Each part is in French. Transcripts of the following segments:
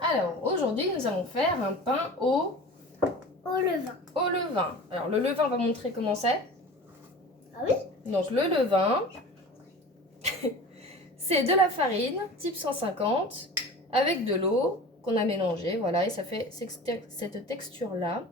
Alors, aujourd'hui, nous allons faire un pain Au levain. au levain. Alors, le levain, on va montrer comment c'est. Ah oui? Donc, le levain, c'est de la farine type 150 avec de l'eau qu'on a mélangée. Voilà, et ça fait cette texture-là.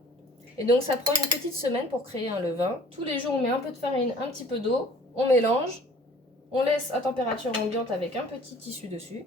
Et donc, ça prend une petite semaine pour créer un levain. Tous les jours, on met un peu de farine, un petit peu d'eau, on mélange, on laisse à température ambiante avec un petit tissu dessus.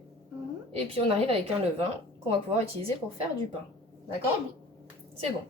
Et puis, on arrive avec un levain qu'on va pouvoir utiliser pour faire du pain. D'accord? C'est bon.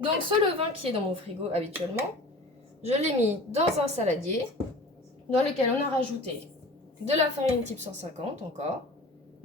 Donc, ce levain qui est dans mon frigo habituellement, je l'ai mis dans un saladier dans lequel on a rajouté de la farine type 150 encore,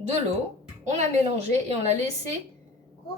de l'eau, on a mélangé et on l'a laissé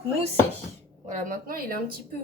mousser. Voilà, maintenant il est un petit peu...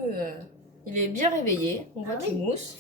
il est bien réveillé, on voit qu'il mousse.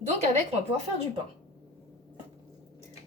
Donc avec, on va pouvoir faire du pain.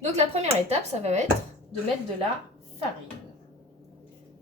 Donc la première étape, ça va être de mettre de la farine.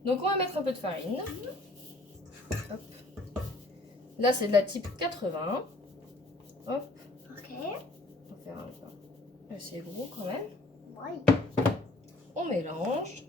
Donc on va mettre un peu de farine. Hop. Là c'est de la type 80. Hop. Ok. On va faire un pain assez gros quand même. Oui. On mélange.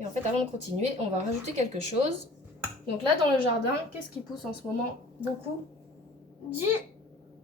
Et en fait, avant de continuer, on va rajouter quelque chose. Donc là, dans le jardin, qu'est-ce qui pousse en ce moment beaucoup? Du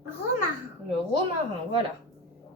romarin. Le romarin, voilà.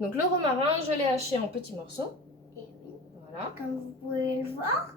Donc le romarin, je l'ai haché en petits morceaux. Et oui, Voilà. comme vous pouvez le voir.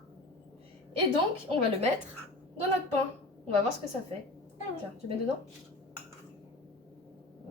Et donc, on va le mettre dans notre pain. On va voir ce que ça fait. Ah oui. Tiens, tu mets dedans?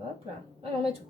Hop là. Allez, on met tout.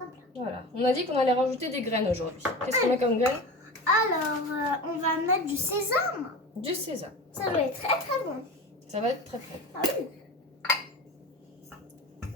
Hop là. Voilà. On a dit qu'on allait rajouter des graines aujourd'hui. Qu'est-ce qu'on met comme graines? Alors, on va mettre du sésame. Du sésame. Ça va être très très bon. Ça va être très bon. Ah oui.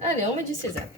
Allez, on met du sésame.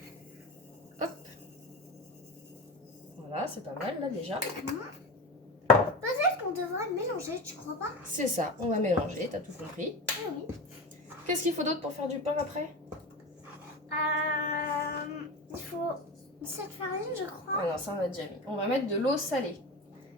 Hop. Voilà, c'est pas mal là déjà. Peut-être qu'on devrait mélanger, tu crois pas? C'est ça, on va mélanger, t'as tout compris. Ah oui. Qu'est-ce qu'il faut d'autre pour faire du pain après? Il faut cette farine, je crois. Ah non, ça on a déjà mis. On va mettre de l'eau salée.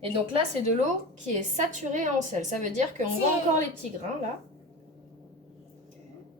Et donc là, c'est de l'eau qui est saturée en sel. Ça veut dire qu'on voit encore les petits grains là.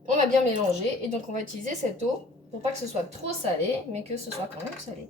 On a bien mélangé et donc on va utiliser cette eau pour pas que ce soit trop salé, mais que ce soit quand même salé.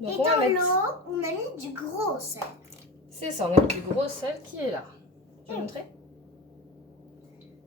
Donc Et on va dans mettre... l'eau, on a mis du gros sel. C'est ça, on a mis du gros sel qui est là. Je vais montrer.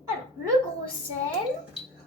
Alors, le gros sel,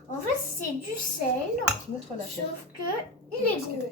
en fait, c'est du sel, Montre la chaîne. sauf que il est gros.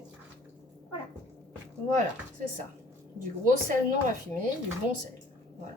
Voilà, c'est ça. Du gros sel non raffiné, du bon sel. Voilà.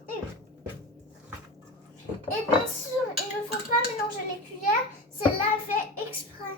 Et bien sûr, il ne faut pas mélanger les cuillères. Celle-là est fait exprès.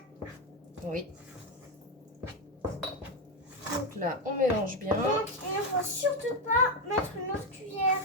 Oui. Donc là, on mélange bien. Donc, il ne faut surtout pas mettre une autre cuillère.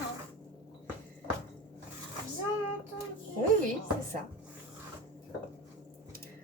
Bien entendu. Oui, oui, c'est ça.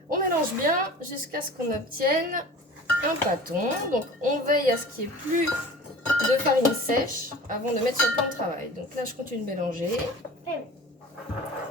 On mélange bien jusqu'à ce qu'on obtienne un pâton. Donc, on veille à ce qu'il n'y ait plus de farine sèche avant de mettre sur le plan de travail. Donc là, je continue de mélanger.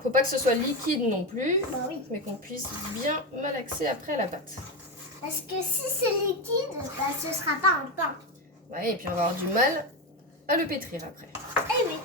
Faut pas que ce soit liquide non plus, Bah oui. mais qu'on puisse bien malaxer après la pâte. Parce que si c'est liquide, bah, ce ne sera pas un pain. Ouais, et puis on va avoir du mal à le pétrir après. Eh oui.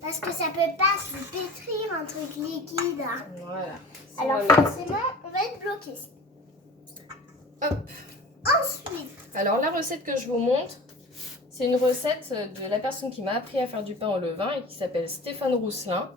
Parce que ça peut pas se pétrir un truc liquide. Hein. Voilà. Alors Voilà. forcément, on va être bloqué. Hop. Ensuite, Alors la recette que je vous montre, c'est une recette de la personne qui m'a appris à faire du pain au levain et qui s'appelle Stéphane Rousselin.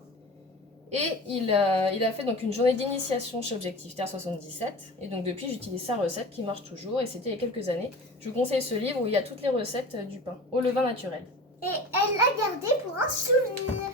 Et il a fait donc une journée d'initiation chez Objectif Terre 77. Et donc depuis, j'utilise sa recette qui marche toujours. Et c'était il y a quelques années. Je vous conseille ce livre où il y a toutes les recettes du pain au levain naturel. et elle l'a gardé pour un souvenir.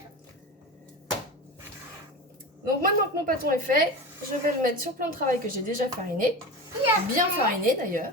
Donc maintenant que mon pâton est fait, je vais le mettre sur le plan de travail que j'ai déjà fariné. Bien fariné d'ailleurs.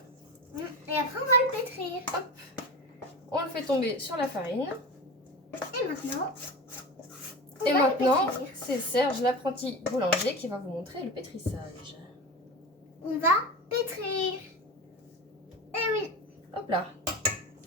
Et après, on va le pétrir. On le fait tomber sur la farine. Et maintenant, Et va le maintenant, pétrir. c'est Serge, l'apprenti boulanger, qui va vous montrer le pétrissage. On va pétrir. Et oui. Hop là.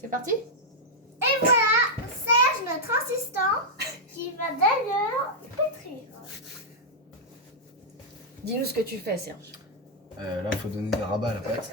C'est parti? Et voilà, Serge, notre assistant, qui va d'ailleurs pétrir. Dis-nous ce que tu fais, Serge. Là, il faut donner des rabats à la pâte,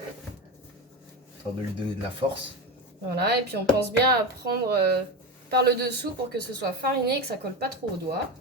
histoire de lui donner de la force. Voilà, et puis on pense bien à prendre par le dessous pour que ce soit fariné et que ça colle pas trop aux doigts.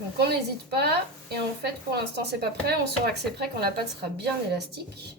Donc on n'hésite pas, et en fait pour l'instant c'est pas prêt, on saura que c'est prêt quand la pâte sera bien élastique.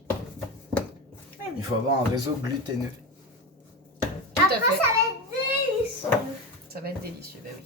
Il faut avoir un réseau gluténeux. Tout à Après, fait. ça va être délicieux. Ça va être délicieux, bah oui.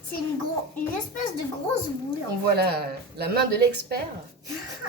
C'est une espèce de grosse boule. On voit la main de l'expert.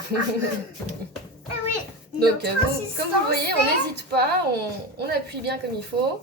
Eh oui. Donc, notre comme assistant vous le voyez, on fait- n'hésite pas, on appuie bien comme il faut.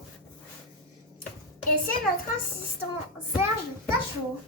Et c'est notre assistant Serge Tachot.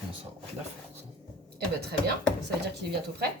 Comment ça avoir de la force, hein. Eh ben très bien, ça veut dire qu'il est bientôt prêt.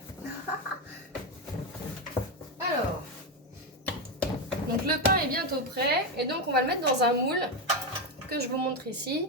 Alors, donc le pain est bientôt prêt et donc on va le mettre dans un moule que je vous montre ici.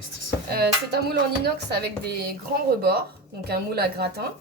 C'est un moule en inox avec des grands rebords, donc un moule à gratin.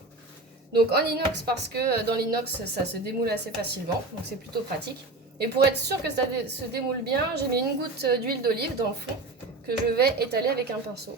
Donc en inox parce que dans l'inox ça se démoule assez facilement, donc c'est plutôt pratique. Et pour être sûr que ça se démoule bien, j'ai mis une goutte d'huile d'olive dans le fond que je vais étaler avec un pinceau.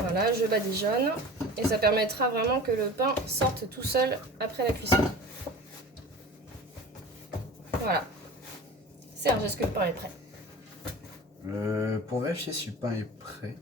Voilà, je badigeonne et ça permettra vraiment que le pain sorte tout seul après la cuisson. Voilà. Serge, est-ce que le pain est prêt? Pour vérifier si le pain est prêt,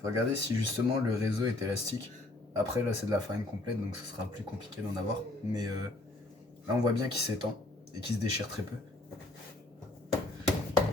faut regarder si justement le réseau est élastique. Après là c'est de la farine complète donc ce sera plus compliqué d'en avoir. Mais là on voit bien qu'il s'étend et qu'il se déchire très peu.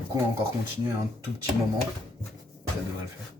Du coup on va encore continuer un tout petit moment. Ça devrait le faire.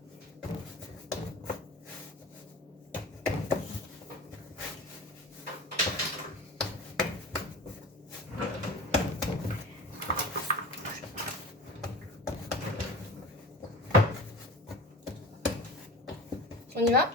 On y va?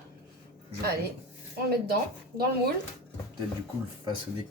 Je- Allez, on le met dedans, dans le moule. Peut-être du coup le façonner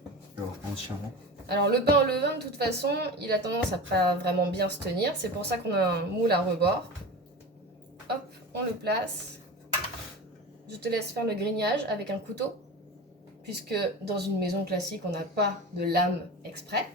entièrement. Alors le pain au levain, de toute façon, il a tendance à pas vraiment bien se tenir. C'est pour ça qu'on a un moule à rebord. Hop, on le place. Je te laisse faire le grignage avec un couteau. Puisque dans une maison classique, on n'a pas de lame exprès.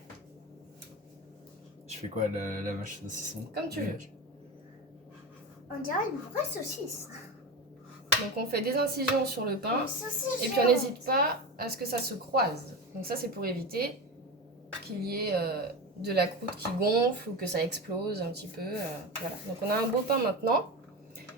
Je fais quoi la vache saucisson? Comme tu veux. On dirait une vraie saucisse. Donc on fait des incisions sur le pain. Une saucisse Et puis on géante. n'hésite pas à ce que ça se croise. Donc ça c'est pour éviter qu'il y ait de la croûte qui gonfle ou que ça explose un petit peu. Voilà. Donc on a un beau pain maintenant.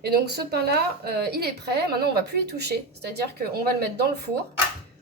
Et donc ce pain là, il est prêt. Maintenant on va plus y toucher. C'est-à-dire qu'on va le mettre dans le four.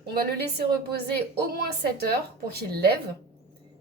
On va le laisser reposer au moins 7 heures pour qu'il lève.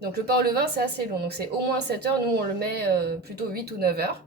Donc le pain au levain c'est assez long. Donc c'est au moins 7 heures. Nous on le met plutôt 8 ou 9 heures.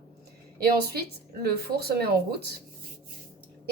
Et ensuite le four se met en route.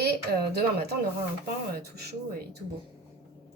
Et demain matin, on aura un pain tout chaud et tout beau.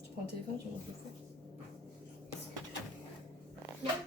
Tu prends le téléphone, tu montes le four.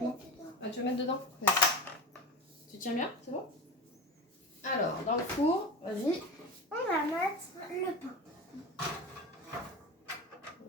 Non. Ah, tu veux mettre dedans? Vas-y. Tu tiens bien? C'est bon? Alors, dans le four, vas-y. On va mettre le pain.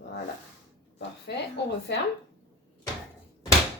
Voilà. Parfait. On referme.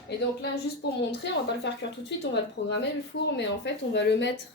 Et donc là, juste pour montrer, on va pas le faire cuire tout de suite, on va le programmer le four, mais en fait, on va le mettre...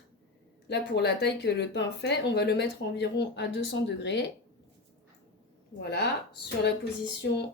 Là, pour la taille que le pain fait, on va le mettre environ à 200 degrés. Voilà, sur la position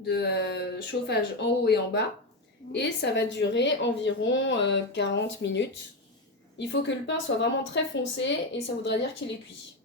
de chauffage en haut et en bas. Et ça va durer environ 40 minutes. Il faut que le pain soit vraiment très foncé et ça voudra dire qu'il est cuit.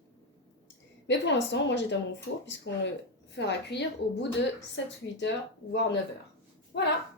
Mais pour l'instant, moi j'étais à mon four puisqu'on le fera cuire au bout de 7-8 heures, voire 9 heures. Voilà!